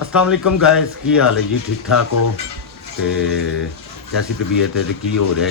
अस्सलाम वालेकुम गाइस, की हाल है जी? ठीक ठाक हो? ਤੇ कैसी तबीयत है? ਕੀ ਹੋ ਰਿਹਾ,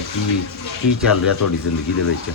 ਕੀ ਚੱਲ ਰਿਹਾ ਤੁਹਾਡੀ ਜ਼ਿੰਦਗੀ ਦੇ ਵਿੱਚ?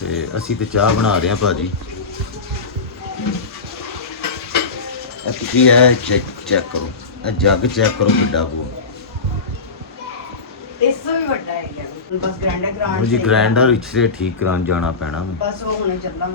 ਤੇ ਅਸੀਂ ਤੇ ਚਾਹ ਬਣਾ ਰਹੇ ਹਾਂ ਭਾਜੀ। ਇਹ ਤੁਸੀਂ ਇਹ ਚੈੱਕ ਕਰੋ, ਇਹ ਜੱਗ ਚੈੱਕ ਕਰੋ ਕਿੱਡਾ ਕੋ। ਇਸ ਤੋਂ ਵੀ ਵੱਡਾ ਹੈ ਬਸ ਗ੍ਰਾਈਂਡਰ ਕਰਾਉਣ ਜੀ ਗ੍ਰਾਈਂਡਰ ਇੱਥੇ ਠੀਕ ਕਰਾਉਣ ਜਾਣਾ ਪੈਣਾ। ਬਸ ਉਹ ਹੁਣੇ ਚੱਲਾਂ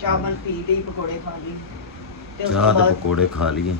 ਚਾਹ ਬਣ ਪੀ ਲਈ, ਪਕੌੜੇ ਖਾ ਲਈ ਤੇ ਉਸ ਚਾਹ ਤੋਂ ਤੇ ਬਾਅਦ ਪਕੌੜੇ ਖਾ ਲਈਏ।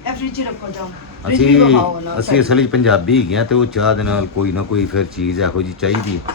ਇਹ ਫ੍ਰਿਜ 'ਚ ਰੱਖੋ ਜਾਓ। ਅਸੀਂ ਅਸਲ ਵਿੱਚ ਪੰਜਾਬੀ ਹੈਗੇ ਆ ਤੇ ਉਹ ਚਾਹ ਦੇ ਨਾਲ ਕੋਈ ਨਾ ਕੋਈ ਫਿਰ ਚੀਜ਼ ਇਹੋ ਜਿਹੀ ਚਾਹੀਦੀ ਹੈ।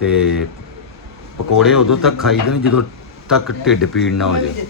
ਤੇ ਪਕੌੜੇ ਉਦੋਂ ਤੱਕ ਖਾਈਦੇ ਨੇ ਜਦੋਂ ਤੱਕ ਢਿੱਡ ਪੀੜ ਨਾ ਹੋ ਜਾਏ।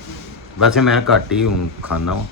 ਵੈਸੇ ਮੈਂ ਘੱਟ ਹੀ ਹੁਣ ਖਾਂਦਾ ਵਾਂ,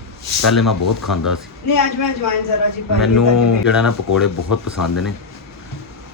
ਪਹਿਲੇ ਮੈਂ ਬਹੁਤ ਖਾਂਦਾ ਸੀ। ਨਹੀਂ ਅੱਜ ਮੈਂ ਜਵਾइन ਜ਼ਰਾ ਜੀ ਪਾਈ। ਮੈਨੂੰ ਜਿਹੜਾ ਨਾ ਪਕੌੜੇ ਬਹੁਤ ਪਸੰਦ ਨੇ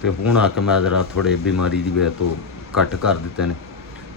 ਤੇ ਹੁਣ ਆ ਕੇ ਮੈਂ ਜ਼ਰਾ ਥੋੜੇ ਬਿਮਾਰੀ ਦੀ ਵਜ੍ਹਾ ਤੋਂ ਘੱਟ ਕਰ ਦਿੱਤੇ ਨੇ,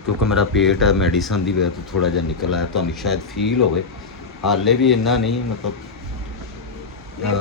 ਕਿਉਂਕਿ ਮੇਰਾ ਪੇਟ ਹੈ ਮੈਡੀਸਨ ਦੀ ਵਜ੍ਹਾ ਤੋਂ ਥੋੜਾ ਜਿਹਾ ਨਿਕਲ ਆਇਆ। ਤੁਹਾਨੂੰ ਸ਼ਾਇਦ ਫੀਲ ਹੋਵੇ, ਹਾਲੇ ਵੀ ਇੰਨਾ ਨਹੀਂ, ਮਤਲਬ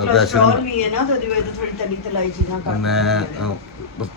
ਵੈਸੇ ਵੀ ਹੈ ਨਾ ਤਾਂ ਉਹਦੀ ਵਜ੍ਹਾ ਤੋਂ ਥੋੜੀ ਤਲੀ ਤਲਾਈ ਚੀਜ਼ਾਂ ਕਰ ਮੈਂ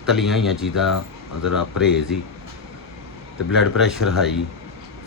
ਤਲੀਆਂ ਹੋਈਆਂ ਚੀਜ਼ਾਂ ਜ਼ਰਾ ਪਰਹੇਜ਼ ਹੀ, ਤੇ ਬਲੱਡ ਪ੍ਰੈਸ਼ਰ ਹਾਈ,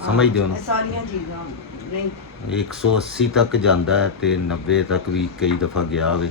ਸਮਝਦੇ ਹੋ ਨਾ? ਸਾਰੀਆਂ ਚੀਜ਼ਾਂ ਨਹੀਂ 180 ਤੱਕ ਜਾਂਦਾ ਹੈ ਤੇ 90 ਤੱਕ ਵੀ ਕਈ ਦਫਾ ਗਿਆ ਹੋਵੇ।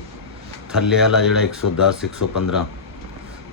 ਥੱਲੇ ਵਾਲਾ ਜਿਹੜਾ 110 115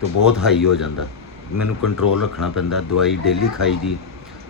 ਤੇ ਬਹੁਤ ਹਾਈ ਹੋ ਜਾਂਦਾ। ਮੈਨੂੰ ਕੰਟਰੋਲ ਰੱਖਣਾ ਪੈਂਦਾ। ਦਵਾਈ ਡੇਲੀ ਖਾਈ ਦੀ,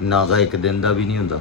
ਨਾਗਾ ਇੱਕ ਦਿਨ ਦਾ ਵੀ ਨਹੀਂ ਹੁੰਦਾ।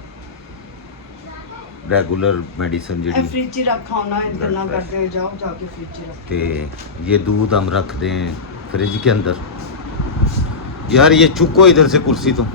रेगुलर मेडिसिन जी फ्रिज में रखा होना, गल्ला करते हुए जाओ जाके फ्रिज में रख। ते ये दूध हम रख दें फ्रिज के अंदर। यार ये चुको इधर से कुर्सी तो।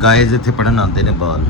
गाइस इत्थे पढ़न आते ने बाल।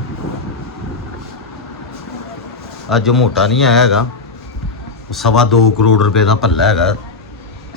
अज जो मोटा नहीं आया हैगा, 2.25 करोड़ रुपए का भल्ला हैगा।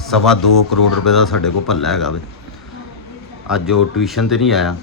2.25 करोड़ रुपए का साडे को भल्ला हैगा वे। ਅੱਜ ਉਹ ਟਿਊਸ਼ਨ ਤੇ ਨਹੀਂ ਆਇਆ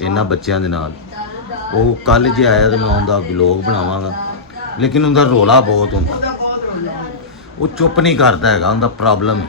ਇਹਨਾਂ ਬੱਚਿਆਂ ਦੇ ਨਾਲ। ਉਹ ਕੱਲ ਜੇ ਆਇਆ ਤੇ ਮੈਂ ਉਹਦਾ ਵਲੌਗ ਬਣਾਵਾਂਗਾ, ਲੇਕਿਨ ਉਹਦਾ ਰੋਲਾ ਬਹੁਤ ਹੁੰਦਾ, ਉਹ ਚੁੱਪ ਨਹੀਂ ਕਰਦਾ ਹੈਗਾ, ਉਹਦਾ ਪ੍ਰੋਬਲਮ ਹੈ।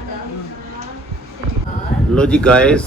ਲੋ ਜੀ ਗਾਇਸ,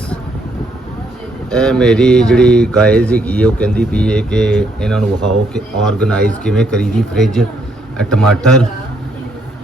ਇਹ ਮੇਰੀ ਜਿਹੜੀ ਗਾਇਸ ਹੈਗੀ ਉਹ ਕਹਿੰਦੀ ਵੀ ਹੈ ਕਿ ਇਹਨਾਂ ਨੂੰ ਵਿਖਾਓ ਕਿ ਆਰਗੇਨਾਈਜ਼ ਕਿਵੇਂ ਕਰੀ ਦੀ ਫ੍ਰਿਜ। ਇਹ ਟਮਾਟਰ,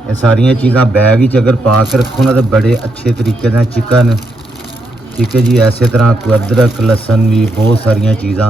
ਇਹ ਸਾਰੀਆਂ ਚੀਜ਼ਾਂ ਬੈਗ ਵਿੱਚ ਅਗਰ ਪਾ ਕੇ ਰੱਖੋ ਨਾ ਤਾਂ ਬੜੇ ਅੱਛੇ ਤਰੀਕੇ ਨਾਲ ਚਿਕਨ, ठीक है जी। इस तरह अदरक लसन भी बहुत सारिया चीज़ा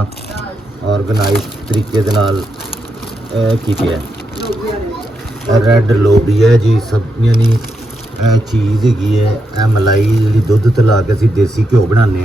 ऑर्गेनाइज तरीके दे नाल कीती है। रेड लोबी है जी, सब यानी चीज़ हैगी है। यह मलाई जी दुध ते ला के असीं देसी घ्यो बनाने।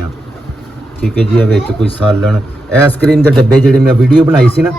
ठीक है जी। ये कोई सालन, आइसक्रीम के डब्बे जिहड़े मैं वीडियो बनाई सी ना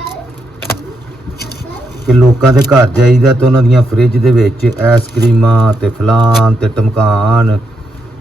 कि लोगों के घर जाइदा तो उन्हां दियां फ्रिज दे विच आइसक्रीमां ते फलान ते टमकान,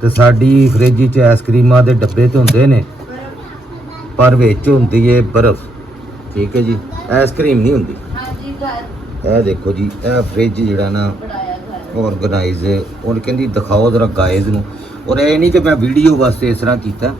ਤੇ ਸਾਡੀ ਫ੍ਰਿਜ 'ਚ ਆਈਸਕ੍ਰੀਮਾਂ ਦੇ ਡੱਬੇ ਤੇ ਹੁੰਦੇ ਨੇ ਪਰ ਵਿੱਚ ਹੁੰਦੀ ਏ ਬਰਫ਼। ਠੀਕ ਹੈ ਜੀ, ਆਈਸਕ੍ਰੀਮ ਨਹੀਂ ਹੁੰਦੀ। ਇਹ ਦੇਖੋ ਜੀ, ਇਹ ਫ੍ਰਿਜ ਜਿਹੜਾ ਨਾ ਆਰਗੇਨਾਈਜ਼, ਉਹ ਕਹਿੰਦੀ ਦਿਖਾਓ ਜ਼ਰਾ ਗਾਇਜ਼ ਨੂੰ। ਔਰ ਇਹ ਨਹੀਂ ਕਿ ਮੈਂ ਵੀਡੀਓ ਵਾਸਤੇ ਇਸ ਤਰ੍ਹਾਂ ਕੀਤਾ,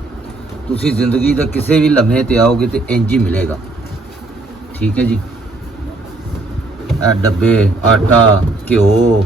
ਤੁਸੀਂ ਜ਼ਿੰਦਗੀ ਦਾ ਕਿਸੇ ਵੀ ਲਮਹੇ ਤੇ ਆਓਗੇ ਤੇ ਇੰਜ ਹੀ ਮਿਲੇਗਾ। ਠੀਕ ਹੈ ਜੀ। ਇਹ ਡੱਬੇ, ਆਟਾ, ਘਿਓ,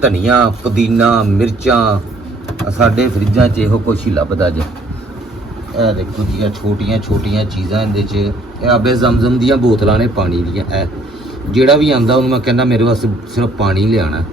ਧਨੀਆ, ਪੁਦੀਨਾ, ਮਿਰਚਾਂ, ਸਾਡੇ ਫਰਿੱਜਾਂ 'ਚ ਇਹੋ ਕੁਛ ਹੀ ਲੱਭਦਾ ਜੇ। ਇਹ ਦੇਖੋ ਜੀ, ਛੋਟੀਆਂ ਛੋਟੀਆਂ ਚੀਜ਼ਾਂ ਇਹਦੇ 'ਚ। ਇਹ ਆਬੇ ਜ਼ਮਜ਼ਮ ਦੀਆਂ ਬੋਤਲਾਂ ਨੇ ਪਾਣੀ ਦੀਆਂ। ਇਹ ਜਿਹੜਾ ਵੀ ਆਂਦਾ ਉਹਨੂੰ ਮੈਂ ਕਹਿੰਦਾ ਮੇਰੇ ਵਾਸਤੇ ਸਿਰਫ ਪਾਣੀ ਲਿਆਣਾ,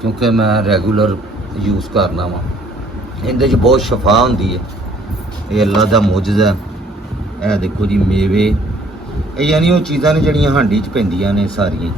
ਕਿਉਂਕਿ ਮੈਂ ਰੈਗੂਲਰ ਯੂਜ਼ ਕਰਨਾ ਵਾ। ਇਹਦੇ 'ਚ ਬਹੁਤ ਸ਼ਫਾ ਹੁੰਦੀ ਹੈ। ਇਹ ਅੱਲਾ ਦਾ ਮੌਜਜ਼ਾ। ਇਹ ਦੇਖੋ ਜੀ ਮੇਵੇ, ਇਹ ਯਾਨੀ ਉਹ ਚੀਜ਼ਾਂ ਨੇ ਜਿਹੜੀਆਂ ਹਾਂਡੀ 'ਚ ਪੈਂਦੀਆਂ ਨੇ ਸਾਰੀਆਂ।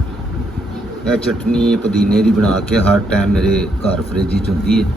ਇਹ ਚਟਨੀ ਪੁਦੀਨੇ ਦੀ ਬਣਾ ਕੇ ਹਰ ਟਾਈਮ ਮੇਰੇ ਘਰ ਫ੍ਰਿਜ 'ਚ ਹੁੰਦੀ ਹੈ।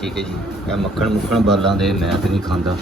ਠੀਕ ਹੈ ਜੀ। ਇਹ ਮੱਖਣ ਮੁੱਖਣ ਬਾਲਾਂ ਦੇ ਮੈਂ ਤਾਂ ਨਹੀਂ ਖਾਂਦਾ,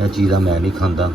ਇਹ ਚੀਜ਼ਾਂ ਮੈਂ ਨਹੀਂ ਖਾਂਦਾ,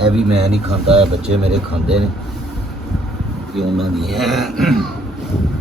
ਇਹ ਵੀ ਮੈਂ ਨਹੀਂ ਖਾਂਦਾ, ਇਹ ਬੱਚੇ ਮੇਰੇ ਖਾਂਦੇ ਨੇ ਕਿ ਉਹਨਾਂ ਦੀ।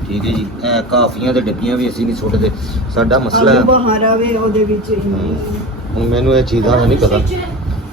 ਠੀਕ ਹੈ ਜੀ। ਇਹ ਕਾਫੀਆਂ ਦੇ ਡੱਬੀਆਂ ਵੀ ਅਸੀਂ ਨਹੀਂ ਸੁੱਟਦੇ, ਸਾਡਾ ਮਸਲਾ ਹੈ ਬਾਹਰ ਆਵੇ ਉਹਦੇ ਵਿੱਚ। ਹੁਣ ਮੈਨੂੰ ਇਹ ਚੀਜ਼ਾਂ ਦਾ ਨਹੀਂ ਪਤਾ,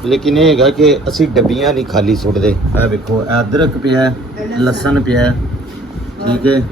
ਲੇਕਿਨ ਇਹ ਹੈਗਾ ਕਿ ਅਸੀਂ ਡੱਬੀਆਂ ਨਹੀਂ ਖਾਲੀ ਸੁੱਟਦੇ। ਇਹ ਵੇਖੋ, ਅਦਰਕ ਪਿਆ, ਲਸਣ ਪਿਆ। ਠੀਕ ਹੈ।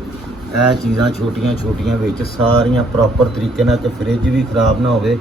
ਇਹ ਚੀਜ਼ਾਂ ਛੋਟੀਆਂ ਛੋਟੀਆਂ ਵਿੱਚ ਸਾਰੀਆਂ ਪ੍ਰੋਪਰ ਤਰੀਕੇ ਨਾਲ, ਕਿ ਫ੍ਰਿਜ ਵੀ ਖਰਾਬ ਨਾ ਹੋਵੇ।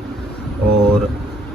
ਔਰ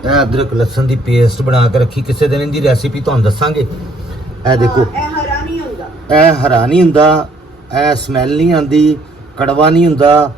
ਇਹ ਅਦਰਕ ਲਸਣ ਦੀ ਪੇਸਟ ਬਣਾ ਕੇ ਰੱਖੀ, ਕਿਸੇ ਦਿਨ ਇਹਦੀ ਰੈਸਿਪੀ ਤੁਹਾਨੂੰ ਦੱਸਾਂਗੇ। ਇਹ ਦੇਖੋ, ਇਹ ਹਰਾ ਨਹੀਂ ਹੁੰਦਾ, ਇਹ ਹਰਾ ਨਹੀਂ ਹੁੰਦਾ, ਇਹ ਸਮੈਲ ਨਹੀਂ ਆਉਂਦੀ, ਕੜਵਾ ਨਹੀਂ ਹੁੰਦਾ।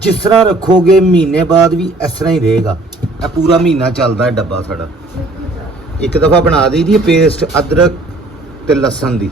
ਜਿਸ ਤਰ੍ਹਾਂ ਰੱਖੋਗੇ ਮਹੀਨੇ ਬਾਅਦ ਵੀ ਇਸ ਤਰ੍ਹਾਂ ਹੀ ਰਹੇਗਾ। ਇਹ ਪੂਰਾ ਮਹੀਨਾ ਚੱਲਦਾ ਹੈ ਡੱਬਾ ਸਾਡਾ। ਇੱਕ ਦਫਾ ਬਣਾ ਦਈਦੀ ਪੇਸਟ ਅਦਰਕ ਤੇ ਲਸਣ ਦੀ,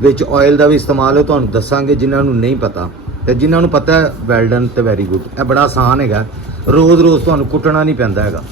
ਵਿੱਚ ਆਇਲ ਦਾ ਵੀ ਇਸਤੇਮਾਲ ਹੈ, ਤੁਹਾਨੂੰ ਦੱਸਾਂਗੇ ਜਿਨ੍ਹਾਂ ਨੂੰ ਨਹੀਂ ਪਤਾ। ਤੇ ਜਿਨ੍ਹਾਂ ਨੂੰ ਪਤਾ ਹੈ ਵੈਲ ਡਨ ਤੇ ਵੈਰੀ ਗੁੱਡ। ਇਹ ਬੜਾ ਆਸਾਨ ਹੈਗਾ, ਰੋਜ਼ ਰੋਜ਼ ਤੁਹਾਨੂੰ ਕੁੱਟਣਾ ਨਹੀਂ ਪੈਂਦਾ ਹੈਗਾ।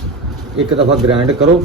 ਇੱਕ ਦਫਾ ਗ੍ਰਾਈਂਡ ਕਰੋ,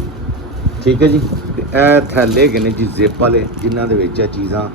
ਠੀਕ ਹੈ ਜੀ। ਤੇ ਇਹ ਥੈਲੇ ਹੈਗੇ ਨੇ ਜੀ ਜ਼ਿਪ ਵਾਲੇ, ਜਿਨ੍ਹਾਂ ਦੇ ਵਿੱਚ ਇਹ ਚੀਜ਼ਾਂ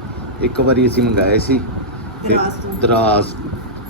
ਇੱਕ ਵਾਰੀ ਅਸੀਂ ਮੰਗਾਏ ਸੀ ਤੇ ਦਰਾਜ਼ ਤੋਂ। ਦਰਾਜ਼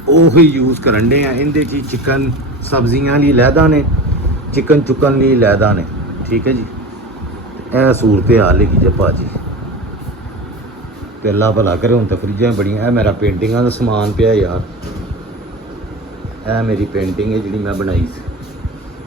ਉਹੀ ਯੂਜ਼ ਕਰਨ ਦੇ ਆ। ਇਹਦੇ 'ਚ ਚਿਕਨ ਸਬਜ਼ੀਆਂ ਲਈ ਲਹਿਦਾ ਨੇ, ਚਿਕਨ ਚੁੱਕਣ ਲਈ ਲਹਿਦਾ ਨੇ, ਠੀਕ ਹੈ ਜੀ। ਇਹ ਸੂਰਤ ਹਾਲ ਹੈਗੀ ਜੇ ਭਾਜੀ, ਤੇ ਅੱਲਾ ਭਲਾ ਕਰੇ। ਹੁਣ ਤਾਂ ਫਰਿੱਜਾਂ ਬੜੀਆਂ। ਇਹ ਮੇਰਾ ਪੇਂਟਿੰਗਾਂ ਦਾ ਸਮਾਨ ਪਿਆ ਯਾਰ, ਇਹ ਮੇਰੀ ਪੇਂਟਿੰਗ ਹੈ ਜਿਹੜੀ ਮੈਂ ਬਣਾਈ ਸੀ,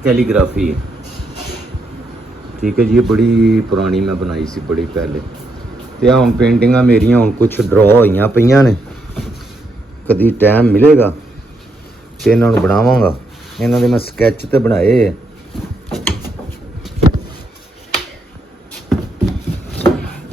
ਕੈਲੀਗ੍ਰਾਫੀ ਹੈ, ਠੀਕ ਹੈ ਜੀ। ਇਹ ਬੜੀ ਪੁਰਾਣੀ ਮੈਂ ਬਣਾਈ ਸੀ, ਬੜੀ ਪਹਿਲੇ। ਤੇ ਆਹ ਹੁਣ ਪੇਂਟਿੰਗਾਂ ਮੇਰੀਆਂ ਹੁਣ ਕੁਝ ਡਰਾ ਹੋਈਆਂ ਪਈਆਂ ਨੇ, ਕਦੀ ਟਾਈਮ ਮਿਲੇਗਾ ਤੇ ਇਹਨਾਂ ਨੂੰ ਬਣਾਵਾਂਗਾ। ਇਹਨਾਂ ਦੇ ਮੈਂ ਸਕੈਚ ਤੇ ਬਣਾਏ ਹੈ।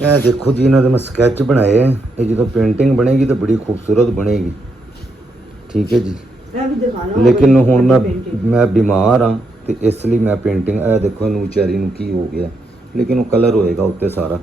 ਇਹ ਦੇਖੋ ਜੀ, ਇਹਨਾਂ ਦੇ ਮੈਂ ਸਕੈਚ ਬਣਾਏ ਹੈ। ਇਹ ਜਦੋਂ ਪੇਂਟਿੰਗ ਬਣੇਗੀ ਤਾਂ ਬੜੀ ਖੂਬਸੂਰਤ ਬਣੇਗੀ, ਠੀਕ ਹੈ ਜੀ। ਮੈਂ ਵੀ ਦਿਖਾ ਲਵਾਂ। ਲੇਕਿਨ ਹੁਣ ਮੈਂ ਬਿਮਾਰ ਹਾਂ ਤੇ ਇਸ ਲਈ ਮੈਂ ਪੇਂਟਿੰਗ, ਇਹ ਦੇਖੋ ਇਹਨੂੰ ਵਿਚਾਰੀ ਨੂੰ ਕੀ ਹੋ ਗਿਆ, ਲੇਕਿਨ ਉਹ ਕਲਰ ਹੋਏਗਾ ਉੱਤੇ ਸਾਰਾ।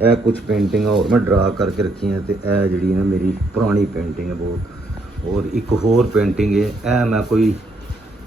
ਇਹ ਕੁਝ ਪੇਂਟਿੰਗਾਂ ਹੋਰ ਮੈਂ ਡਰਾ ਕਰਕੇ ਰੱਖੀਆਂ ਤੇ ਇਹ ਜਿਹੜੀ ਨਾ ਮੇਰੀ ਪੁਰਾਣੀ ਪੇਂਟਿੰਗ ਹੈ ਬਹੁਤ। ਔਰ ਇੱਕ ਹੋਰ ਪੇਂਟਿੰਗ ਹੈ, ਇਹ ਮੈਂ ਕੋਈ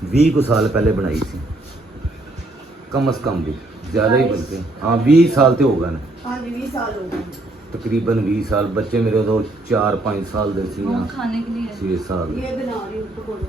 20 ਕੁ ਸਾਲ ਪਹਿਲੇ ਬਣਾਈ ਸੀ, ਕਮ ਅਜ਼ ਕਮ ਵੀ ਜ਼ਿਆਦਾ ਹੀ ਬਲਕਿ, ਹਾਂ 20 ਸਾਲ ਤੇ ਹੋ ਗਏ ਨੇ। ਹਾਂਜੀ 20 ਸਾਲ ਹੋ ਗਏ ਤਕਰੀਬਨ 20 ਸਾਲ। ਬੱਚੇ ਮੇਰੇ ਉਦੋਂ 4-5 ਸਾਲ ਦੇ ਸੀ, वो खाने के लिए 6 ਸਾਲ ਦੇ। ਇਹ ਬਣਾ ਰਹੀ ਹੂੰ ਪਕੌੜੇ।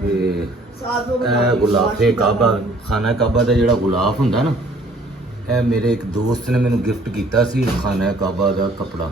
ਤੇ ਸਾਥ ਹੋ ਇਹ ਗੁਲਾਫੇ ਕਾਬਾ, ਖਾਨਾ ਕਾਬਾ ਦਾ ਜਿਹੜਾ ਗੁਲਾਫ ਹੁੰਦਾ ਨਾ, ਇਹ ਮੇਰੇ ਇੱਕ ਦੋਸਤ ਨੇ ਮੈਨੂੰ ਗਿਫਟ ਕੀਤਾ ਸੀ, ਖਾਨਾ ਕਾਬਾ ਦਾ ਕਪੜਾ,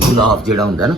ਗੁਲਾਫ ਜਿਹੜਾ ਹੁੰਦਾ ਨਾ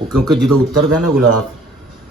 ਉਹ। ਕਿਉਂਕਿ ਜਦੋਂ ਉਤਰਦਾ ਨਾ ਗੁਲਾਫ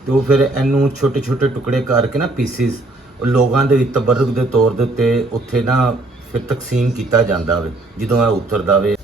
ਤੇ ਉਹ ਫਿਰ ਇਹਨੂੰ ਛੋਟੇ ਛੋਟੇ ਟੁਕੜੇ ਕਰਕੇ ਨਾ ਪੀਸਿਸ, ਉਹ ਲੋਕਾਂ ਦੇ ਵਿੱਚ ਤਬਰਕ ਦੇ ਤੌਰ ਦੇ ਉੱਤੇ ਉੱਥੇ ਨਾ ਫਿਰ ਤਕਸੀਮ ਕੀਤਾ ਜਾਂਦਾ ਵੇ ਜਦੋਂ ਇਹ ਉਤਰਦਾ ਵੇ।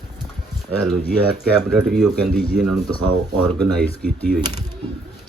ਇਹ ਲੋ ਜੀ, ਇਹ ਕੈਬਨਟ ਵੀ ਉਹ ਕਹਿੰਦੀ ਜੀ ਇਹਨਾਂ ਨੂੰ ਦਿਖਾਓ, ਆਰਗੇਨਾਈਜ਼ ਕੀਤੀ ਹੋਈ।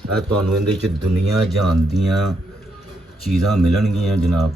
ਇਹ ਤੁਹਾਨੂੰ ਇਹਦੇ ਵਿੱਚ ਦੁਨੀਆ ਜਹਾਨ ਦੀਆਂ ਚੀਜ਼ਾਂ ਮਿਲਣਗੀਆਂ ਜਨਾਬ।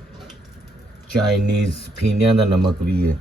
ਚਾਈਨੀਜ਼ ਫੀਨਿਆਂ ਦਾ ਨਮਕ ਵੀ ਹੈ।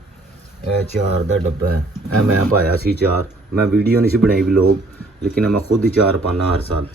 ਇਹ ਚਾਰ ਦਾ ਡੱਬਾ ਹੈ, ਇਹ ਮੈਂ ਪਾਇਆ ਸੀ ਚਾਰ। ਮੈਂ ਵੀਡੀਓ ਨਹੀਂ ਸੀ ਬਣਾਈ ਵਲੋਗ, ਲੇਕਿਨ ਮੈਂ ਖੁਦ ਹੀ ਚਾਰ ਪਾਣਾ ਹਰ ਸਾਲ।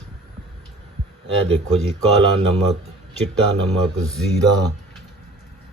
ਇਹ ਦੇਖੋ ਜੀ, ਕਾਲਾ ਨਮਕ, ਚਿੱਟਾ ਨਮਕ, ਜ਼ੀਰਾ,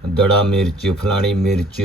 ਦੜਾ ਮਿਰਚ, ਫਲਾਣੀ ਮਿਰਚ,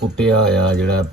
ਕੁੱਟਿਆ ਹੋਇਆ ਜਿਹੜਾ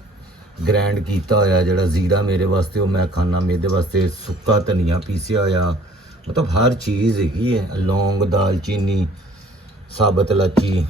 ਗ੍ਰੈਂਡ ਕੀਤਾ ਹੋਇਆ ਜਿਹੜਾ ਜ਼ੀਰਾ ਮੇਰੇ ਵਾਸਤੇ ਉਹ ਮੈਂ ਖਾਣਾ, ਮੇਰੇ ਵਾਸਤੇ ਸੁੱਕਾ ਧਨੀਆ ਪੀਸਿਆ ਹੋਇਆ, ਮਤਲਬ ਹਰ ਚੀਜ਼ ਹੈਗੀ ਹੈ। ਲੌਂਗ, ਦਾਲਚੀਨੀ, ਸਾਬਤ ਇਲਾਚੀ,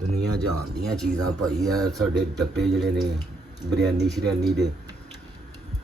ਦੁਨੀਆ ਜਹਾਨ ਦੀਆਂ ਚੀਜ਼ਾਂ ਭਾਈ। ਹੈ ਸਾਡੇ ਡੱਬੇ ਜਿਹੜੇ ਨੇ ਬਿਰਿਆਨੀ ਸ਼ਰਿਆਨੀ ਦੇ,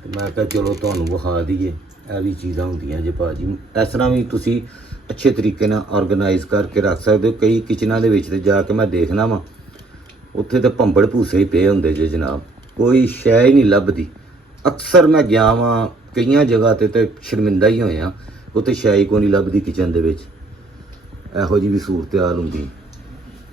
ਤੇ ਮੈਂ ਕਿਹਾ ਚਲੋ ਤੁਹਾਨੂੰ ਵਿਖਾ ਦਈਏ। ਇਹ ਵੀ ਚੀਜ਼ਾਂ ਹੁੰਦੀਆਂ ਜੇ ਭਾਜੀ। ਇਸ ਤਰ੍ਹਾਂ ਵੀ ਤੁਸੀਂ ਅੱਛੇ ਤਰੀਕੇ ਨਾਲ ਆਰਗੇਨਾਈਜ਼ ਕਰਕੇ ਰੱਖ ਸਕਦੇ ਹੋ। ਕਈ ਕਿਚਨਾਂ ਦੇ ਵਿੱਚ ਤੇ ਜਾ ਕੇ ਮੈਂ ਦੇਖਣਾ ਵਾ, ਉੱਥੇ ਤਾਂ ਭੰਬੜ ਭੂਸੇ ਹੀ ਪਏ ਹੁੰਦੇ ਜੇ ਜਨਾਬ, ਕੋਈ ਸ਼ੈ ਹੀ ਨਹੀਂ ਲੱਭਦੀ। ਅਕਸਰ ਮੈਂ ਗਿਆ ਵਾਂ ਕਈਆਂ ਜਗ੍ਹਾ ਤੇ ਸ਼ਰਮਿੰਦਾ ਹੀ ਹੋਇਆ, ਉੱਥੇ ਸ਼ੈ ਹੀ ਕੋਈ ਨਹੀਂ ਲੱਭਦੀ ਕਿਚਨ ਦੇ ਵਿੱਚ। ਇਹੋ ਜਿਹੀ ਵੀ ਸੂਰਤ ਹਾਲ ਹੁੰਦੀ।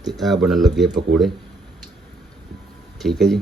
ਤੇ ਇਹ ਬਣਨ ਲੱਗੇ ਪਕੌੜੇ, ਠੀਕ ਹੈ ਜੀ।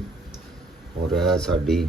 ਔਰ ਇਹ ਸਾਡੀ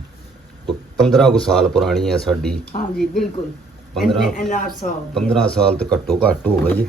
15 ਕੁ ਸਾਲ ਪੁਰਾਣੀ ਹੈ ਸਾਡੀ। ਹਾਂਜੀ ਬਿਲਕੁਲ 15 ਸਾਲ ਤੇ ਘੱਟੋ ਘੱਟ ਹੋ ਗਏ ਜੀ।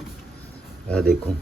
ਇਹ ਦੇਖੋ,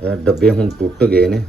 ਇਹ ਡੱਬੇ ਹੁਣ ਟੁੱਟ ਗਏ ਨੇ।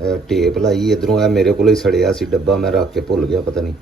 ਇਹ ਟੇਪ ਲਾਈ ਇਧਰੋਂ, ਇਹ ਮੇਰੇ ਕੋਲ ਹੀ ਸੜਿਆ ਸੀ ਡੱਬਾ, ਮੈਂ ਰੱਖ ਕੇ ਭੁੱਲ ਗਿਆ। ਪਤਾ ਨਹੀਂ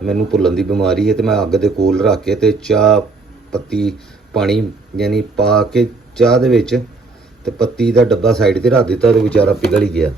ਮੈਨੂੰ ਭੁੱਲਣ ਦੀ ਬਿਮਾਰੀ ਹੈ। ਤੇ ਮੈਂ ਅੱਗ ਦੇ ਕੋਲ ਰੱਖ ਕੇ ਤੇ ਚਾਹ ਪੱਤੀ ਪਾਣੀ ਯਾਨੀ ਪਾ ਕੇ ਚਾਹ ਦੇ ਵਿੱਚ ਤੇ ਪੱਤੀ ਦਾ ਡੱਬਾ ਸਾਈਡ ਤੇ ਰੱਖ ਦਿੱਤਾ ਤੇ ਵਿਚਾਰਾ ਪਿਘਲ ਹੀ ਗਿਆ।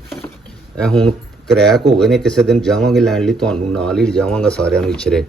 ਇਹ ਹੁਣ ਕਰੈਕ ਹੋ ਗਏ ਨੇ। ਕਿਸੇ ਦਿਨ ਜਾਵਾਂਗੇ ਲੈਣ ਲਈ, ਤੁਹਾਨੂੰ ਨਾਲ ਹੀ ਲਿਜਾਵਾਂਗਾ ਸਾਰਿਆਂ ਨੂੰ ਇਛਰੇ।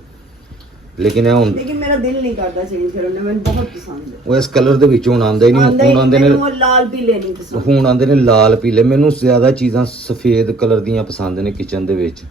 ਲੇਕਿਨ ਇਹ ਹੁਣ, ਲੇਕਿਨ ਮੇਰਾ ਦਿਲ ਨਹੀਂ ਕਰਦਾ ਸੀ ਫਿਰ ਉਹਨੇ, ਮੈਨੂੰ ਬਹੁਤ ਪਸੰਦ ਹੈ ਉਹ ਇਸ ਕਲਰ ਦੇ ਵਿੱਚ ਹੁਣ ਆਉਂਦਾ ਹੀ ਨਹੀਂ। ਹੁਣ ਆਉਂਦੇ ਨੇ ਮੈਨੂੰ ਲਾਲ ਪੀਲੇ ਨਹੀਂ ਪਸੰਦ। ਹੁਣ ਆਉਂਦੇ ਨੇ ਲਾਲ ਪੀਲੇ। ਮੈਨੂੰ ਜ਼ਿਆਦਾ ਚੀਜ਼ਾਂ ਸਫੇਦ ਕਲਰ ਦੀਆਂ ਪਸੰਦ ਨੇ ਕਿਚਨ ਦੇ ਵਿੱਚ,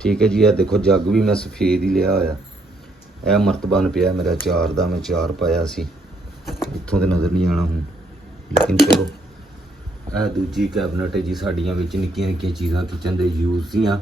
ਠੀਕ ਹੈ ਜੀ। ਇਹ ਦੇਖੋ ਜੱਗ ਵੀ ਮੈਂ ਸਫੇਦ ਹੀ ਲਿਆ ਹੋਇਆ। ਇਹ ਮਰਤਬਾਨ ਪਿਆ ਮੇਰਾ ਚਾਰ ਦਾ, ਮੈਂ ਚਾਰ ਪਾਇਆ ਸੀ, ਇੱਥੋਂ ਤੇ ਨਜ਼ਰ ਨਹੀਂ ਆਉਣਾ ਹੁਣ। ਲੇਕਿਨ ਚਲੋ, ਇਹ ਦੂਜੀ ਕੈਬਨਟ ਹੈ ਜੀ ਸਾਡੀਆਂ ਵਿੱਚ ਨਿੱਕੀਆਂ ਨਿੱਕੀਆਂ ਚੀਜ਼ਾਂ ਕਿਚਨ ਦੇ ਯੂਜ਼ ਦੀਆਂ।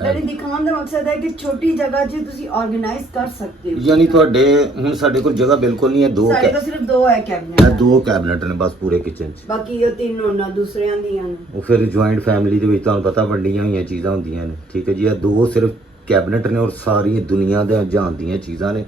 ਮੇਰੇ ਦਿਖਾਉਣ ਦਾ ਮਕਸਦ ਹੈ ਕਿ ਛੋਟੀ ਜਗ੍ਹਾ 'ਚ ਤੁਸੀਂ ਆਰਗੇਨਾਈਜ਼ ਕਰ ਸਕਦੇ ਹੋ। ਯਾਨੀ ਤੁਹਾਡੇ ਹੁਣ ਸਾਡੇ ਕੋਲ ਜਗ੍ਹਾ ਬਿਲਕੁਲ ਨਹੀਂ ਹੈ। ਸਾਡੇ ਕੋਲ ਸਿਰਫ 2 ਹੈ ਕੈਬਨਟ। ਇਹ 2 ਕੈਬਨਟ ਨੇ ਬਸ ਪੂਰੇ ਕਿਚਨ 'ਚ। ਬਾਕੀ ਉਹ 3 ਉਹਨਾਂ ਦੂਸਰਿਆਂ ਦੀਆਂ ਨੇ। ਉਹ ਫਿਰ ਜੁਆਇੰਟ ਫੈਮਿਲੀ ਦੇ ਵਿੱਚ ਤੁਹਾਨੂੰ ਪਤਾ ਵੰਡੀਆਂ ਹੋਈਆਂ ਚੀਜ਼ਾਂ ਹੁੰਦੀਆਂ ਨੇ, ਠੀਕ ਹੈ ਜੀ। ਇਹ 2 ਸਿਰਫ ਕੈਬਨਟ ਨੇ ਔਰ ਸਾਰੀ ਦੁਨੀਆ ਦੇ ਜਹਾਨ ਦੀਆਂ ਚੀਜ਼ਾਂ ਨੇ।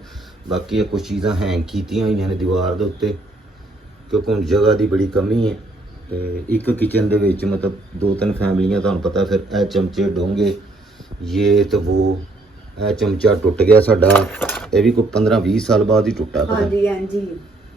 ਬਾਕੀ ਇਹ ਕੁਝ ਚੀਜ਼ਾਂ ਹੈਂਗ ਕੀਤੀਆਂ ਹੋਈਆਂ ਨੇ ਦੀਵਾਰ ਦੇ ਉੱਤੇ, ਕਿਉਂਕਿ ਹੁਣ ਜਗ੍ਹਾ ਦੀ ਬੜੀ ਕਮੀ ਹੈ। ਤੇ ਇੱਕ ਕਿਚਨ ਦੇ ਵਿੱਚ ਮਤਲਬ 2-3 ਫੈਮਲੀਆਂ, ਤੁਹਾਨੂੰ ਪਤਾ। ਫਿਰ ਇਹ ਚਮਚੇ ਡੋਂਗੇ ਇਹ ਤੇ ਉਹ, ਇਹ ਚਮਚਾ ਟੁੱਟ ਗਿਆ ਸਾਡਾ। ਇਹ ਵੀ ਕੋਈ 15-20 ਸਾਲ ਬਾਅਦ ਹੀ ਟੁੱਟਾ। ਪਤਾ ਹਾਂਜੀ ਹਾਂਜੀ,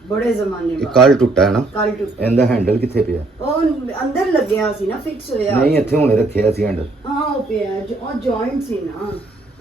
ਬੜੇ ਜ਼ਮਾਨੇ ਇਹ ਬਾਅਦ। ਕੱਲ ਟੁੱਟਾ ਹੈ ਨਾ। ਕੱਲ ਟੁੱਟਾ। ਇਹਦਾ ਹੈਂਡਲ ਕਿੱਥੇ ਪਿਆ? ਉਹ ਅੰਦਰ ਲੱਗਿਆ ਸੀ ਨਾ, ਫਿਕਸ ਹੋਇਆ। ਨਹੀਂ, ਇੱਥੇ ਹੁਣੇ ਰੱਖਿਆ ਸੀ ਹੈਂਡਲ। ਹਾਂ ਉਹ ਪਿਆ, ਉਹ ਜੁਆਇੰਟ ਸੀ ਨਾ,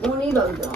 ਉਹ ਨਹੀਂ ਲੱਗਦਾ।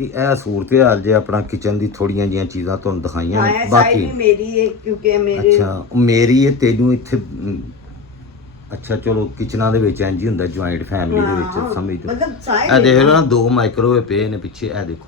ਇਹ ਸੂਰਤ ਹਾਲ ਜੇ ਆਪਣਾ ਕਿਚਨ ਦੀ ਥੋੜੀਆਂ ਜੀਆਂ ਚੀਜ਼ਾਂ ਤੁਹਾਨੂੰ ਦਿਖਾਈਆਂ ਹਾਂ ਨੇ। ਇਹ ਸਾਈਡ ਬਾਕੀ ਵੀ ਮੇਰੀ ਹੈ ਕਿਉਂਕਿ ਇਹ ਮੇਰੇ ਅੱਛਾ ਉਹ ਮੇਰੀ ਹੈ ਤੈਨੂੰ ਇੱਥੇ ਅੱਛਾ ਚਲੋ ਕਿਚਨਾਂ ਦੇ ਵਿੱਚ ਇੰਜ ਹੀ ਹੁੰਦਾ ਜੁਆਇੰਟ ਫੈਮਿਲੀ ਦੇ ਵਿੱਚ ਹਾਂ, ਸਮਝ ਲਓ। ਮਤਲਬ ਸਾਈਡ ਇਹ ਦੇਖ ਲਓ ਨਾ 2 ਮਾਈਕ੍ਰੋਵੇਵ ਪਏ ਨੇ ਪਿੱਛੇ, ਇਹ ਦੇਖੋ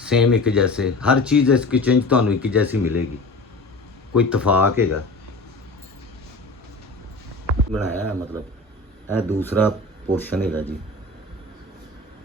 ਸੇਮ ਇੱਕ ਜੈਸੇ ਹਰ ਚੀਜ਼ ਇਸ ਕਿਚਨ 'ਚ ਤੁਹਾਨੂੰ ਇੱਕ ਜੈਸੀ ਮਿਲੇਗੀ, ਕੋਈ ਇਤਫਾਕ ਹੈਗਾ बनाया है। मतलब यह दूसरा पोर्शन है जी।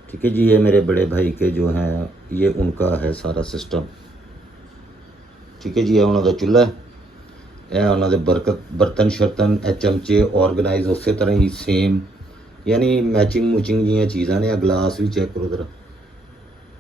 ठीक है जी, ये मेरे बड़े भाई के जो हैं ये उनका है सारा सिस्टम। ठीक है जी, ये उन्होंने चूल्हा है, उन्होंने बर्तन शर्तन चमचे ऑर्गेनाइज उस तरह ही सेम, यानी मैचिंग मूचिंग जी चीज़ा ने। गिलास भी चेक करो जरा,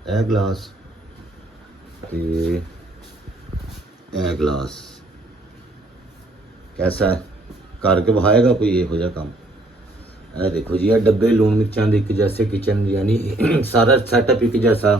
यह गिलास यह गिलास कैसा है, करके बहाएगा कोई ਇਹੋ ਜਿਹਾ ਕੰਮ। ਇਹ देखो जी, ये डब्बे लून मिर्चां ਦੇ ਇੱਕ जैसे किचन, यानी सारा सैटअप एक जैसा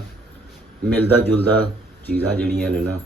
मिलता जुलता चीज़ां ਜਿਹੜੀਆਂ ਨੇ ना।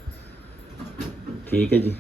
ठीक है जी,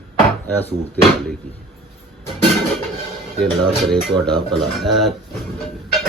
ਇਹ सूरत हाल की ਤੇ ਅੱਲਾ ਕਰੇ ਤੁਹਾਡਾ ਭਲਾ।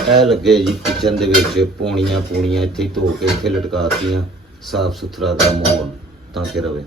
ਇਹ ਲੱਗੇ ਜੀ ਕਿਚਨ ਦੇ ਵਿੱਚ ਪੌਣੀਆਂ ਇੱਥੇ ਹੀ ਧੋ ਕੇ ਇੱਥੇ ਲਟਕਾਤੀਆਂ, ਸਾਫ ਸੁਥਰਾ ਦਾ ਮਾਹੌਲ ਤਾਂ ਕਿ ਰਵੇ।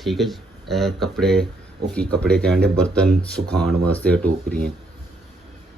ਠੀਕ ਹੈ ਜੀ, ਇਹ ਕੱਪੜੇ ਉਹ ਕੀ ਕੱਪੜੇ ਕਹਿੰਦੇ, ਬਰਤਨ ਸੁਖਾਉਣ ਵਾਸਤੇ ਟੋਕਰੀਆਂ।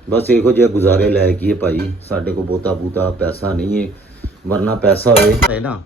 ਬਸ ਇਹੋ ਜਿਹਾ ਗੁਜ਼ਾਰੇ ਲੈ ਕੀ ਹੈ ਭਾਈ, ਸਾਡੇ ਕੋਲ ਬਹੁਤਾ ਪੈਸਾ ਨਹੀਂ ਹੈ। ਵਰਨਾ ਪੈਸਾ ਹੋਏ ਨਾ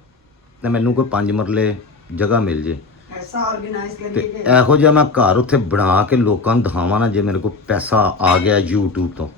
ਤੇ ਮੈਨੂੰ ਕੋਈ 5 ਮਰਲੇ ਜਗ੍ਹਾ ਮਿਲ ਜੇ ਐਸਾ ਆਰਗੇਨਾਈਜ਼ ਤੇ ਕਰੀਏ ਕਿ ਇਹੋ ਜਿਹਾ ਮੈਂ ਘਰ ਉੱਥੇ ਬਣਾ ਕੇ ਲੋਕਾਂ ਨੂੰ ਦਿਖਾਵਾਂ ਨਾ, ਜੇ ਮੇਰੇ ਕੋਲ ਪੈਸਾ ਆ ਗਿਆ YouTube ਤੋਂ।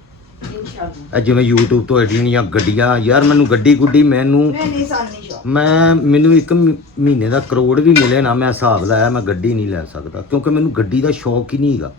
ਇਨਸ਼ਾਅੱਲਾ। ਇਹ ਜਿਵੇਂ YouTube ਤੋਂ ਐਡੀਆਂ ਗੱਡੀਆਂ, ਯਾਰ ਮੈਨੂੰ ਗੱਡੀ ਮੈਨੂੰ ਨਹੀਂ ਸਾਨੀ ਸ਼ੌਕ। ਮੈਨੂੰ ਇੱਕ ਮਹੀਨੇ ਦਾ ਕਰੋੜ ਵੀ ਮਿਲੇ ਨਾ, ਮੈਂ ਹਿਸਾਬ ਲਾਇਆ ਮੈਂ ਗੱਡੀ ਨਹੀਂ ਲੈ ਸਕਦਾ, ਕਿਉਂਕਿ ਮੈਨੂੰ ਗੱਡੀ ਦਾ ਸ਼ੌਕ ਹੀ ਨਹੀਂ ਹੈਗਾ,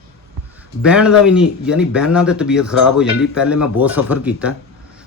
ਬਹਿਣ ਦਾ ਵੀ ਨਹੀਂ। ਯਾਨੀ ਬਹਿਣਾ ਤੇ ਤਬੀਅਤ ਖਰਾਬ ਹੋ ਜਾਂਦੀ। ਪਹਿਲੇ ਮੈਂ ਬਹੁਤ ਸਫ਼ਰ ਕੀਤਾ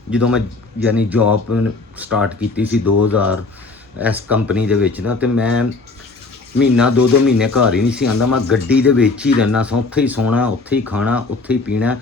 ਜਦੋਂ ਮੈਂ ਯਾਨੀ ਜੌਬ ਸਟਾਰਟ ਕੀਤੀ ਸੀ 2000 ਇਸ ਕੰਪਨੀ ਦੇ ਵਿੱਚ ਨਾ, ਤੇ ਮੈਂ ਮਹੀਨਾ 2 ਮਹੀਨੇ ਘਰ ਹੀ ਨਹੀਂ ਸੀ ਆਉਂਦਾ। ਮੈਂ ਗੱਡੀ ਦੇ ਵਿੱਚ ਹੀ ਰਹਿਣਾ ਸਾਂ, ਉੱਥੇ ਹੀ ਸੌਣਾ, ਉੱਥੇ ਹੀ ਖਾਣਾ, ਉੱਥੇ ਹੀ ਪੀਣਾ।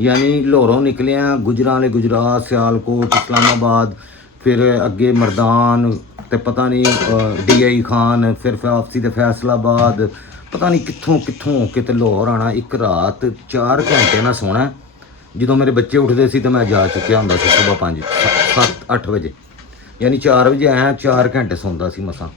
ਯਾਨੀ ਲਾਹੌਰੋਂ ਨਿਕਲਿਆ ਗੁਜਰਾਂਵਾਲੇ ਗੁਜਰਾਤ, ਸਿਆਲਕੋਟ, ਇਸਲਾਮਾਬਾਦ, ਫਿਰ ਅੱਗੇ ਮਰਦਾਨ ਤੇ ਪਤਾ ਨਹੀਂ DI ਖਾਨ, ਫਿਰ ਵਾਪਸੀ ਤੇ ਫੈਸਲਾਬਾਦ, ਪਤਾ ਨਹੀਂ ਕਿੱਥੋਂ ਕਿਤੇ ਲਾਹੌਰ ਆਣਾ। ਇੱਕ ਰਾਤ 4 ਘੰਟੇ ਮੈਂ ਸੌਣਾ। ਜਦੋਂ ਮੇਰੇ ਬੱਚੇ ਉੱਠਦੇ ਸੀ ਤਾਂ ਮੈਂ ਜਾ ਚੁੱਕਿਆ ਹੁੰਦਾ ਸੀ ਸਵੇਰ 5 7 8 ਵਜੇ, ਯਾਨੀ 4 ਵਜੇ ਆਇਆ, 4 ਘੰਟੇ ਸੌਂਦਾ ਸੀ ਮਸਾਂ।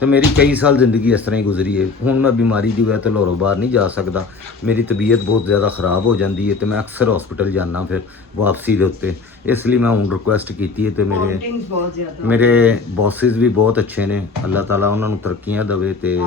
ਤੇ ਮੇਰੀ ਕਈ ਸਾਲ ਜ਼ਿੰਦਗੀ ਇਸ ਤਰ੍ਹਾਂ ਹੀ ਗੁਜ਼ਰੀ ਹੈ। ਹੁਣ ਮੈਂ ਬਿਮਾਰੀ ਦੀ ਵਜ੍ਹਾ ਤੋਂ ਲਾਹੌਰੋਂ ਬਾਹਰ ਨਹੀਂ ਜਾ ਸਕਦਾ, ਮੇਰੀ ਤਬੀਅਤ ਬਹੁਤ ਜ਼ਿਆਦਾ ਖ਼ਰਾਬ ਹੋ ਜਾਂਦੀ ਹੈ ਤੇ ਮੈਂ ਅਕਸਰ ਹਸਪੀਟਲ ਜਾਂਦਾ ਫਿਰ ਵਾਪਸੀ ਦੇ ਉੱਤੇ। ਇਸ ਲਈ ਮੈਂ ਹੁਣ ਰਿਕੁਐਸਟ ਕੀਤੀ ਹੈ ਤੇ Mountains ਬਹੁਤ ਜ਼ਿਆਦਾ। ਮੇਰੇ ਬੌਸਿਸ ਵੀ ਬਹੁਤ ਅੱਛੇ ਨੇ, ਅੱਲਾਹ ਤਾਲਾ ਉਹਨਾਂ ਨੂੰ ਤਰੱਕੀਆਂ ਦੇਵੇ ਤੇ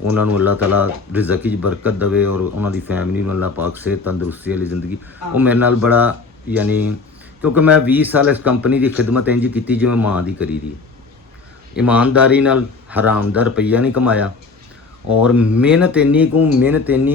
ਉਹਨਾਂ ਨੂੰ ਅੱਲਾਹ ਤਾਲਾ ਰਿਜ਼ਕ 'ਚ ਬਰਕਤ ਦੇਵੇ, ਔਰ ਉਹਨਾਂ ਦੀ ਫੈਮਿਲੀ ਨੂੰ ਅੱਲਾਹ ਪਾਕ ਸਿਹਤ ਤੰਦਰੁਸਤੀ ਵਾਲੀ ਜ਼ਿੰਦਗੀ। ਉਹ ਮੇਰੇ ਨਾਲ ਬੜਾ ਯਾਨੀ, ਕਿਉਂਕਿ ਮੈਂ 20 ਸਾਲ ਇਸ ਕੰਪਨੀ ਦੀ ਖਿਦਮਤ ਇੰਝ ਕੀਤੀ ਜਿਵੇਂ ਮਾਂ ਦੀ ਕਰੀ ਦੀ। ਇਮਾਨਦਾਰੀ ਨਾਲ ਹਰਾਮ ਦਾ ਰੁਪਈਆ ਨਹੀਂ ਕਮਾਇਆ, ਔਰ ਮਿਹਨਤ ਇੰਨੀ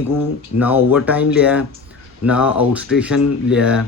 ਕੁ ਨਾ ਓਵਰ ਟਾਈਮ ਲਿਆ, ਨਾ ਆਊਟ ਸਟੇਸ਼ਨ ਲਿਆ,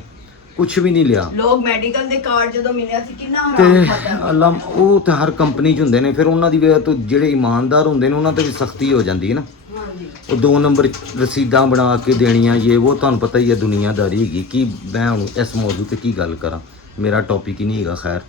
ਕੁਝ ਵੀ ਨਹੀਂ ਲਿਆ। ਲੋਕ ਮੈਡੀਕਲ ਦੇ ਕਾਰਡ ਜਦੋਂ ਮਿਲਿਆ ਸੀ ਕਿੰਨਾ ਤੇ ਹਰਾਮ ਖਾਦਾ। ਅੱਲਾ, ਉਹ ਤਾਂ ਹਰ ਕੰਪਨੀ 'ਚ ਹੁੰਦੇ ਨੇ, ਫਿਰ ਉਹਨਾਂ ਦੀ ਵਜ੍ਹਾ ਤੋਂ ਜਿਹੜੇ ਇਮਾਨਦਾਰ ਹੁੰਦੇ ਨੇ ਉਹਨਾਂ ਤੇ ਵੀ ਸਖਤੀ ਹੋ ਜਾਂਦੀ ਹੈ ਨਾ। ਹਾਂਜੀ। ਉਹ 2 ਨੰਬਰ ਰਸੀਦਾਂ ਬਣਾ ਕੇ ਦੇਣੀਆਂ, ਉਹ ਤੁਹਾਨੂੰ ਪਤਾ ਹੀ ਹੈ ਦੁਨੀਆਦਾਰੀ ਹੈਗੀ। ਕਿ ਮੈਂ ਹੁਣ ਇਸ ਮੌਜੂ ਤੇ ਕੀ ਗੱਲ ਕਰਾਂ, ਮੇਰਾ ਟੌਪਿਕ ਹੀ ਨਹੀਂ ਹੈਗਾ। ਖੈਰ,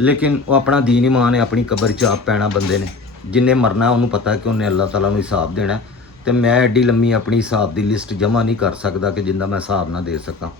ਲੇਕਿਨ ਉਹ ਆਪਣਾ ਦੀਨ ਇਮਾਨ ਹੈ, ਆਪਣੀ ਕਬਰ 'ਚ ਆਪ ਪੈਣਾ ਬੰਦੇ ਨੇ। ਜਿੰਨੇ ਮਰਨਾ ਉਹਨੂੰ ਪਤਾ ਕਿ ਉਹਨੇ ਅੱਲਾਹ ਤਾਲਾ ਨੂੰ ਹਿਸਾਬ ਦੇਣਾ, ਤੇ ਮੈਂ ਐਡੀ ਲੰਮੀ ਆਪਣੀ ਹਿਸਾਬ ਦੀ ਲਿਸਟ ਜਮ੍ਹਾਂ ਨਹੀਂ ਕਰ ਸਕਦਾ ਕਿ ਜਿੰਦਾ ਮੈਂ ਹਿਸਾਬ ਨਾ ਦੇ ਸਕਾਂ।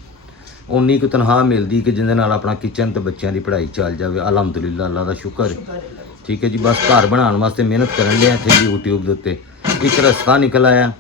ਉਨੀ ਕੁ ਤਨਖਾਹ ਮਿਲਦੀ ਕਿ ਜਿਹਦੇ ਨਾਲ ਆਪਣਾ ਕਿਚਨ ਤੇ ਬੱਚਿਆਂ ਦੀ ਪੜ੍ਹਾਈ ਚੱਲ ਜਾਵੇ। ਅਲਹਮਦੁਲਿਲਾ, ਅੱਲਾਹ ਦਾ ਸ਼ੁਕਰ ਹੈ। ਠੀਕ ਹੈ ਜੀ, ਬਸ ਘਰ ਬਣਾਉਣ ਵਾਸਤੇ ਮਿਹਨਤ ਕਰਨ ਲਿਆ ਇੱਥੇ YouTube ਦੇ ਉੱਤੇ। ਇੱਕ ਰਸਤਾ ਨਿਕਲ ਆਇਆ,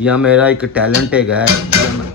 ਜਾਂ ਮੇਰਾ ਇੱਕ ਟੈਲੈਂਟ ਹੈਗਾ,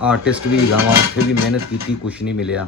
ਆਰਟਿਸਟ ਵੀ ਹੈਗਾ ਵਾਂ, ਉੱਥੇ ਵੀ ਮਿਹਨਤ ਕੀਤੀ, ਕੁਛ ਨਹੀਂ ਮਿਲਿਆ।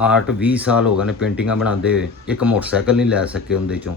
ਆਰਟ 20 ਸਾਲ ਹੋ ਗਏ ਨੇ ਪੇਂਟਿੰਗਾਂ ਬਣਾਉਂਦੇ ਹੋਏ, ਇੱਕ ਮੋਟਰਸਾਈਕਲ ਨਹੀਂ ਲੈ ਸਕੇ ਉਹਦੇ 'ਚੋਂ।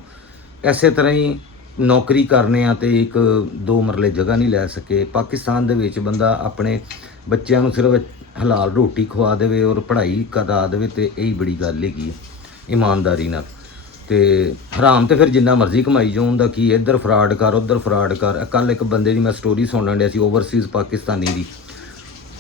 ਇਸੇ ਤਰ੍ਹਾਂ ਹੀ ਨੌਕਰੀ ਕਰਨੇ ਆ ਤੇ 1-2 ਮਰਲੇ ਜਗ੍ਹਾ ਨਹੀਂ ਲੈ ਸਕੇ। ਪਾਕਿਸਤਾਨ ਦੇ ਵਿੱਚ ਬੰਦਾ ਆਪਣੇ ਬੱਚਿਆਂ ਨੂੰ ਸਿਰਫ ਹਲਾਲ ਰੋਟੀ ਖਵਾ ਦੇਵੇ ਔਰ ਪੜ੍ਹਾਈ ਕਰਾ ਦੇਵੇ, ਤੇ ਇਹੀ ਬੜੀ ਗੱਲ ਹੈਗੀ ਇਮਾਨਦਾਰੀ ਨਾਲ। ਤੇ ਹਰਾਮ ਤੇ ਫਿਰ ਜਿੰਨਾ ਮਰਜ਼ੀ ਕਮਾਈ ਜਾਓ, ਉਹਦਾ ਕੀ, ਇੱਧਰ ਫਰਾਡ ਕਰ, ਉੱਧਰ ਫਰਾਡ ਕਰ। ਕੱਲ੍ਹ ਇੱਕ ਬੰਦੇ ਦੀ ਮੈਂ ਸਟੋਰੀ ਸੁਣਨ ਡਿਆ ਸੀ, ਓਵਰਸੀਜ਼ ਪਾਕਿਸਤਾਨੀ ਦੀ।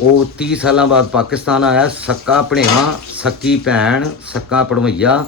ਉਹ 30 ਸਾਲਾਂ ਬਾਅਦ ਪਾਕਿਸਤਾਨ ਆਇਆ, ਸੱਕਾ ਭਣੇਵਾਂ, ਸੱਕੀ ਭੈਣ, ਸੱਕਾ ਭਣਵਈਆ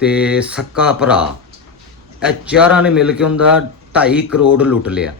ਤੇ ਸੱਕਾ ਭਰਾ, ਇਹ ਚਾਰਾਂ ਨੇ ਮਿਲ ਕੇ ਉਹਦਾ 2.5 ਕਰੋੜ ਲੁੱਟ ਲਿਆ।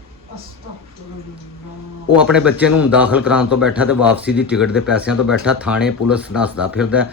ਉਹ ਆਪਣੇ ਬੱਚੇ ਨੂੰ ਦਾਖਲ ਕਰਾਉਣ ਤੋਂ ਬੈਠਾ ਤੇ ਵਾਪਸੀ ਦੀ ਟਿਕਟ ਦੇ ਪੈਸਿਆਂ ਤੋਂ ਬੈਠਾ। ਥਾਣੇ ਪੁਲਿਸ ਨੱਸਦਾ ਫਿਰਦਾ,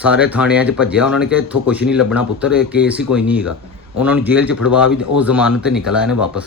ਸਾਰੇ ਥਾਣਿਆਂ 'ਚ ਭੱਜਿਆ। ਉਹਨਾਂ ਨੇ ਕਿਹਾ ਇੱਥੋਂ ਕੁਛ ਨਹੀਂ ਲੱਭਣਾ ਪੁੱਤਰ, ਇਹ ਕੇਸ ਹੀ ਕੋਈ ਨਹੀਂ ਹੈਗਾ। ਉਹਨਾਂ ਨੂੰ ਜੇਲ੍ਹ 'ਚ ਫੜਵਾ ਵੀ, ਉਹ ਜ਼ਮਾਨਤ ਤੇ ਨਿਕਲ ਆਏ ਨੇ ਵਾਪਸ।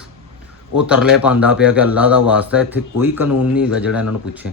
ਉਹ ਤਰਲੇ ਪਾਉਂਦਾ ਪਿਆ ਕਿ ਅੱਲਾਹ ਦਾ ਵਾਸਤਾ ਇੱਥੇ ਕੋਈ ਕਾਨੂੰਨ ਨਹੀਂ ਹੈਗਾ ਜਿਹੜਾ ਇਹਨਾਂ ਨੂੰ ਪੁੱਛੇ।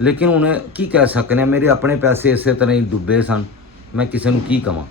ਲੇਕਿਨ ਹੁਣ ਕੀ ਕਹਿ ਸਕਨੇ, ਮੇਰੇ ਆਪਣੇ ਪੈਸੇ ਇਸੇ ਤਰ੍ਹਾਂ ਹੀ ਡੁੱਬੇ ਸਨ, ਮੈਂ ਕਿਸੇ ਨੂੰ ਕੀ ਕਵਾਂ।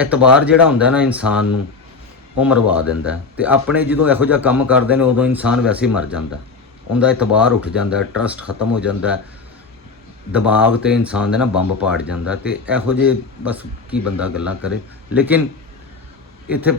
ਇਤਬਾਰ ਜਿਹੜਾ ਹੁੰਦਾ ਨਾ ਇਨਸਾਨ ਨੂੰ ਉਹ ਮਰਵਾ ਦਿੰਦਾ ਹੈ। ਤੇ ਆਪਣੇ ਜਦੋਂ ਇਹੋ ਜਿਹਾ ਕੰਮ ਕਰਦੇ ਨੇ ਉਦੋਂ ਇਨਸਾਨ ਵੈਸੇ ਹੀ ਮਰ ਜਾਂਦਾ, ਉਹਦਾ ਇਤਬਾਰ ਉੱਠ ਜਾਂਦਾ, ਟਰਸਟ ਖਤਮ ਹੋ ਜਾਂਦਾ, ਦਿਮਾਗ ਤੇ ਇਨਸਾਨ ਦੇ ਨਾ ਬੰਬ ਪਾੜ ਜਾਂਦਾ। ਤੇ ਇਹੋ ਜਿਹੇ ਬਸ ਕੀ ਬੰਦਾ ਗੱਲਾਂ ਕਰੇ। ਲੇਕਿਨ ਇੱਥੇ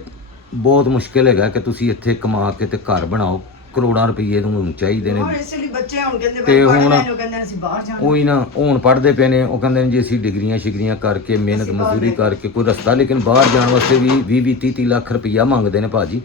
ਬਹੁਤ ਮੁਸ਼ਕਿਲ ਹੈਗਾ ਕਿ ਤੁਸੀਂ ਇੱਥੇ ਕਮਾ ਕੇ ਤੇ ਘਰ ਬਣਾਓ, ਕਰੋੜਾਂ ਰੁਪਏ ਨੂੰ ਚਾਹੀਦੇ ਨੇ। ਹੋਰ ਇਸ ਲਈ ਬੱਚੇ ਹੁਣ ਕਹਿੰਦੇ ਤੇ ਬਈ ਹੁਣ ਪੜ੍ਹਨਾ ਨੂੰ ਕਹਿੰਦੇ ਅਸੀਂ ਬਾਹਰ ਜਾਣਾ। ਉਹੀ ਨਾ ਹੁਣ ਪੜ੍ਹਦੇ ਪਏ ਨੇ, ਉਹ ਕਹਿੰਦੇ ਨੇ ਜੀ ਅਸੀਂ ਡਿਗਰੀਆਂ ਸ਼ਿਗਰੀਆਂ ਕਰਕੇ ਮਿਹਨਤ ਅਸੀਂ ਬਾਹਰ ਮਜ਼ਦੂਰੀ ਗਏ। ਕਰਕੇ ਕੋਈ ਰਸਤਾ, ਲੇਕਿਨ ਬਾਹਰ ਜਾਣ ਵਾਸਤੇ ਵੀ 20-30 ਲੱਖ ਰੁਪਈਆ ਮੰਗਦੇ ਨੇ ਭਾਜੀ।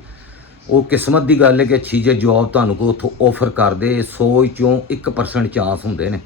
ਉਹ ਕਿਸਮਤ ਦੀ ਗੱਲ ਹੈ ਕਿ ਅੱਛੀ ਜੇ ਜੋਬ ਤੁਹਾਨੂੰ ਕੋਈ ਉੱਥੋਂ ਆਫਰ ਕਰਦੇ, 100 ਚੋਂ 1% ਚਾਂਸ ਹੁੰਦੇ ਨੇ,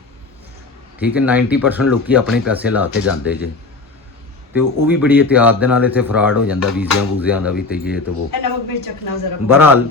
ਠੀਕ ਹੈ। 90% ਲੋਕੀ ਆਪਣੇ ਪੈਸੇ ਲਾ ਕੇ ਜਾਂਦੇ ਜੇ, ਤੇ ਉਹ ਵੀ ਬੜੀ ਇhtiyਾਤ ਦੇ ਨਾਲ ਇੱਥੇ ਫਰਾਡ ਹੋ ਜਾਂਦਾ, ਵੀਜ਼ਿਆਂ ਵੂਜ਼ਿਆਂ ਦਾ ਵੀ ਤੇ ਇਹ ਤੇ ਉਹ। ਇਹ ਨਮਕ ਮਿਰਚ ਚੱਖਣਾ ਜ਼ਰਾ। ਬਹਰਹਾਲ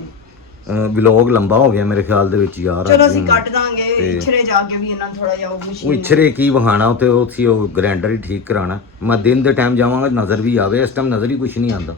ਵਲੌਗ ਲੰਬਾ ਹੋ ਗਿਆ ਮੇਰੇ ਖਿਆਲ ਦੇ ਵਿੱਚ ਯਾਰ। ਚਲੋ ਅੱਜ ਅਸੀਂ ਹੁਣ ਕੱਟ ਦਾਂਗੇ, ਤੇ- ਇਛਰੇ ਜਾ ਕੇ ਵੀ ਇਹਨਾਂ ਥੋੜਾ ਜਿਹਾ ਉਹ ਉਹ ਮਸ਼ੀਨ ਇਛਰੇ ਕੀ ਵਹਾਣਾ, ਤੇ ਉਹ ਸੀ ਉਹ ਗ੍ਰੈਂਡਰ ਹੀ ਠੀਕ ਕਰਾਣਾ। ਮੈਂ ਦਿਨ ਦੇ ਟਾਈਮ ਜਾਵਾਂਗਾ, ਨਜ਼ਰ ਵੀ ਆਵੇ, ਇਸ ਟਾਈਮ ਨਜ਼ਰ ਹੀ ਕੁਛ ਨਹੀਂ ਆਉਂਦਾ।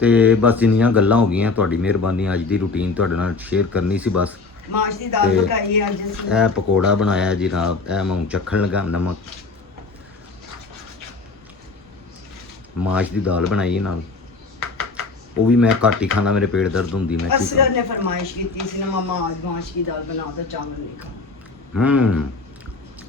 ਤੇ ਬਸ ਜਿੰਨੀਆਂ ਗੱਲਾਂ ਹੋ ਗਈਆਂ, ਤੁਹਾਡੀ ਮਿਹਰਬਾਨੀ, ਅੱਜ ਦੀ ਰੂਟੀਨ ਤੁਹਾਡੇ ਨਾਲ ਸ਼ੇਅਰ ਕਰਨੀ ਸੀ ਬਸ। ਮਾਸ਼ ਦੀ ਦਾਲ ਤੇ ਪਕਾਈ ਹੈ ਅੱਜ ਅਸੀਂ। ਇਹ ਪਕੌੜਾ ਬਣਾਇਆ ਜਨਾਬ, ਇਹ ਮੈਂ ਹੁਣ ਚੱਖਣ ਲੱਗਾ ਨਮਕ। ਮਾਸ਼ ਦੀ ਦਾਲ ਬਣਾਈ ਹੈ ਨਾਲ, ਉਹ ਵੀ ਮੈਂ ਘੱਟ ਹੀ ਖਾਣਾ, ਮੇਰੇ ਪੇਟ ਦਰਦ ਹੁੰਦੀ, ਮੈਂ ਕੀ असगर ਕਰਾਂ। ने फरमाइश की थी इसने मम्मा आज माश की दाल बनाओ तो चावल नहीं खाओ।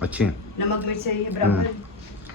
ਅੱਛੇ नमक मिर्च सही है बराबर।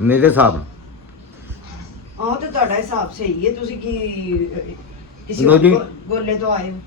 ਮੇਰੇ ਹਿਸਾਬ ਨਾਲ। हाँ तो ਤੁਹਾਡਾ ਹਿਸਾਬ ਸਹੀ ਹੈ, ਤੁਸੀਂ ਕੀ ਕਿਸੇ ਲਓ ਹੋਰ ਜੀ। ਗੋਲੇ ਤੋਂ ਆਏ ਹੋ।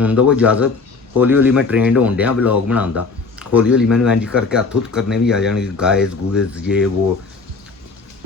ਹੁਣ ਦੋ ਇਜਾਜ਼ਤ, ਹੌਲੀ ਹੌਲੀ ਮੈਂ ਟ੍ਰੇਨਡ ਹੋਣ ਡਿਆ ਵਲੌਗ ਬਣਾਉਣ ਦਾ। ਹੌਲੀ ਹੌਲੀ ਮੈਨੂੰ ਇੰਜ ਕਰਕੇ ਹੱਥ ਹੁੱਥ ਕਰਨੇ ਵੀ ਆ ਜਾਣਗੇ, ਗਾਇਜ਼ ਗੂਇਜ਼ ਇਹ ਉਹ।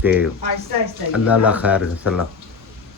ਤੇ ਆਹਿਸਤਾ ਆਹਿਸਤਾ ਹੀ। ਅੱਲਾ ਅੱਲਾ ਖੈਰ ਸਲਾ।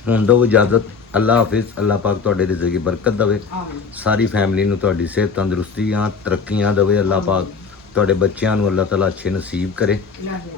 ਹੁਣ ਦੋ ਇਜਾਜ਼ਤ, ਅੱਲਾ ਹਾਫਿਜ਼। ਅੱਲਾ ਪਾਕ ਤੁਹਾਡੇ ਰਿਜ਼ਕ ਦੀ ਬਰਕਤ ਦੇਵੇ, ਆਮੀਨ। ਸਾਰੀ ਫੈਮਿਲੀ ਨੂੰ ਤੁਹਾਡੀ ਸਿਹਤ ਤੰਦਰੁਸਤੀਆਂ ਤਰੱਕੀਆਂ ਦੇਵੇ। ਅੱਲਾ ਪਾਕ ਤੁਹਾਡੇ ਬੱਚਿਆਂ ਨੂੰ ਅੱਲਾ ਤਾਲਾ ਅੱਛੇ ਨਸੀਬ ਕਰੇ,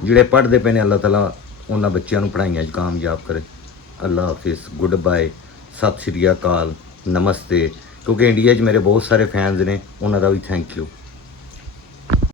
ਜਿਹੜੇ ਪੜ੍ਹਦੇ ਪਏ ਨੇ ਅੱਲਾ ਤਾਲਾ ਉਹਨਾਂ ਬੱਚਿਆਂ ਨੂੰ ਪੜ੍ਹਾਈਆਂ 'ਚ ਕਾਮਯਾਬ ਕਰੇ। ਅੱਲਾ ਹਾਫਿਜ਼, ਗੁੱਡ ਬਾਏ, ਸਤਿ ਸ਼੍ਰੀ ਅਕਾਲ, ਨਮਸਤੇ। ਕਿਉਂਕਿ ਇੰਡੀਆ 'ਚ ਮੇਰੇ ਬਹੁਤ ਸਾਰੇ ਫੈਨਸ ਨੇ, ਉਹਨਾਂ ਦਾ ਵੀ ਥੈਂਕ ਯੂ।